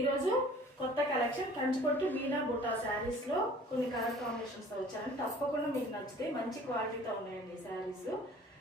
ఈరోజు కొత్త కలెక్షన్ కంచిపట్టు వీణా బుట్టా శారీస్ లో కొన్ని కలర్ కాంబినేషన్స్ తో వచ్చాను. తప్పకుండా మీకు నచ్చితే మంచి క్వాలిటీతో ఉన్నాయండి ఈ శారీస్.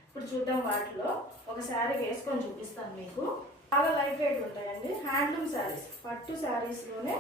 ఇప్పుడు చూద్దాం. వాటిలో ఒక శారీ వేసుకొని చూపిస్తాను మీకు. చాలా లైట్ వెయిట్ ఉంటాయండి. హ్యాండ్లూమ్ శారీస్, పట్టు శారీస్ లోనే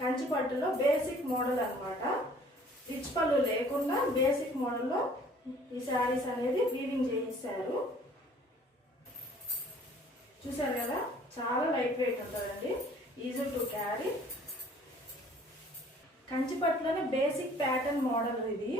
కంచిపట్టులో బేసిక్ మోడల్ అన్నమాట. రిచ్ పళ్ళు లేకుండా బేసిక్ మోడల్లో ఈ శారీస్ అనేది వీవింగ్ చేయిస్తారు. చూసారు కదా, చాలా లైట్ వెయిట్ ఉంటుందండి. Easy to carry. కంచిపట్టులోనే బేసిక్ ప్యాటర్న్ మోడల్ ఇది.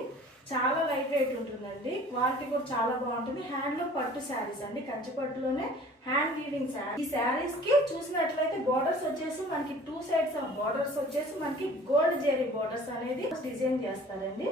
చాలా లైట్ వెయిట్ ఉంటుందండి. క్వాలిటీ కూడా చాలా బాగుంటుంది. హ్యాండ్లూమ్ పట్టు శారీస్ అండి. కంచిపట్టులోనే హ్యాండ్ వీవింగ్ శారీ. ఈ శారీస్ కి చూసినట్లయితే బోర్డర్స్ వచ్చేసి మనకి 2 సైడ్స్ ఆఫ్ బోర్డర్స్ వచ్చేసి మనకి గోల్డ్ జెరీ బోర్డర్స్ అనేది డిజైన్ చేస్తారండి.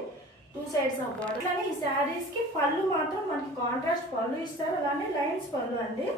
2 సైడ్స్ ఆఫ్ బోర్డర్. అలానే ఈ శారీస్ కి పళ్ళు మాత్రం మనకి కాంట్రాస్ట్ పళ్ళు ఇస్తారు. అలానే లైన్స్ పళ్ళు అండి.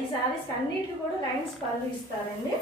ఈ శారీస్ అన్నిటికీ కూడా లైన్స్ పళ్ళు ఇస్తారండి.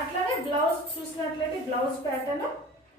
అట్లానే బ్లౌజ్ చూసినట్లయితే బ్లౌజ్ ప్యాటర్న్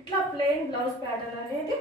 ఇట్లా ప్లెయిన్ బ్లౌజ్ ప్యాటర్న్ అనేది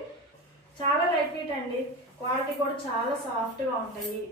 చాలా లైట్ వెయిట్ అండి. క్వాలిటీ కూడా చాలా సాఫ్ట్గా ఉంటాయి.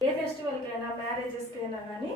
ఏ ఫెస్టివల్కైనా మ్యారేజెస్కైనా కానీ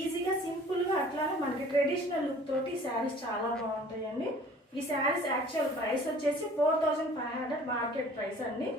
ఈజీగా సింపుల్గా అట్లానే మనకి ట్రెడిషనల్ లుక్ తోటి ఈ శారీస్ చాలా బాగుంటాయండి. ఈ శారీస్ యాక్చువల్ ప్రైస్ వచ్చేసి 4500 మార్కెట్ ప్రైస్ అండి.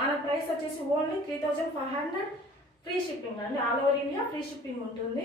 మన ప్రైస్ వచ్చేసి ఓన్లీ 3500 ఫ్రీ షిప్పింగ్ అండి. All over India free shipping ఉంటుంది.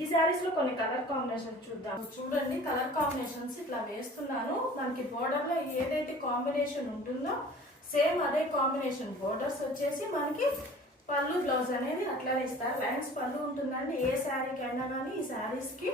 ఈ శారీస్ లో కొన్ని కలర్ కాంబినేషన్ చూద్దాం. చూడండి, కలర్ కాంబినేషన్స్ ఇట్లా వేస్తున్నాను. మనకి బోర్డర్ లో ఏదైతే కాంబినేషన్ ఉంటుందో సేమ్ అదే కాంబినేషన్ బోర్డర్స్ వచ్చేసి మనకి పళ్ళు బ్లౌజ్ అనేది అట్లానే ఇస్తారు. లైన్స్ పళ్ళు ఉంటుందండి. ఏ శారీకి అయినా కానీ ఈ శారీస్ కి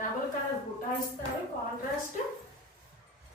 డబుల్ కలర్ బుట్టా ఇస్తారు. కాంట్రాస్ట్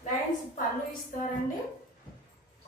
లైన్స్ పళ్ళు ఇస్తారండి.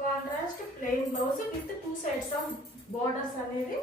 Contrast plain blouse with 2 sides of borders అనేది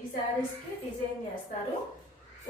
ఈ శారీస్ కి డిజైన్ చేస్తారు.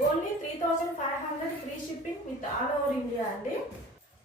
Only 3500 free shipping with all over India అండి.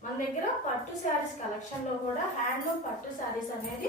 మన దగ్గర పట్టు శారీస్ కలెక్షన్ లో కూడా హ్యాండ్లూమ్ పట్టు శారీస్ అనేది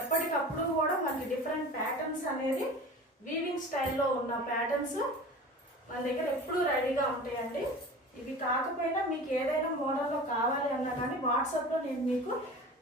ఎప్పటికప్పుడు కూడా మనకి డిఫరెంట్ ప్యాటర్న్స్ అనేది వీవింగ్ స్టైల్లో ఉన్న ప్యాటర్న్స్ మన దగ్గర ఎప్పుడు రెడీగా ఉంటాయండి. ఇవి కాకపోయినా మీకు ఏదైనా మోడల్లో కావాలి అన్నా కానీ వాట్సాప్లో నేను మీకు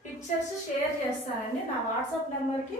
పిక్చర్స్ షేర్ చేస్తానండి. నా వాట్సాప్ నెంబర్కి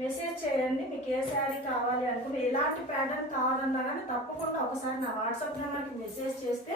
మెసేజ్ చేయండి. మీకు ఏ శారీ కావాలి అనుకుంటే ఎలాంటి ప్యాటర్న్ కావాలన్నా కానీ తప్పకుండా ఒకసారి నా వాట్సాప్ నెంబర్కి మెసేజ్ చేస్తే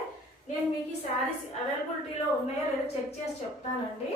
నేను మీకు ఈ శారీస్ అవైలబిలిటీలో ఉన్నాయో లేదో చెక్ చేసి చెప్తానండి.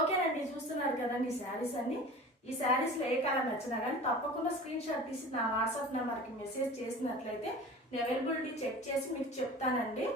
ఓకేనండి, చూస్తున్నారు కదండి ఈ శారీస్ అన్ని. ఈ శారీస్లో ఏ కలర్ నచ్చినా కానీ తప్పకుండా స్క్రీన్ షాట్ తీసి నా వాట్సాప్ నెంబర్కి మెసేజ్ చేసినట్లయితే నేను అవైలబిలిటీ చెక్ చేసి మీకు చెప్తానండి.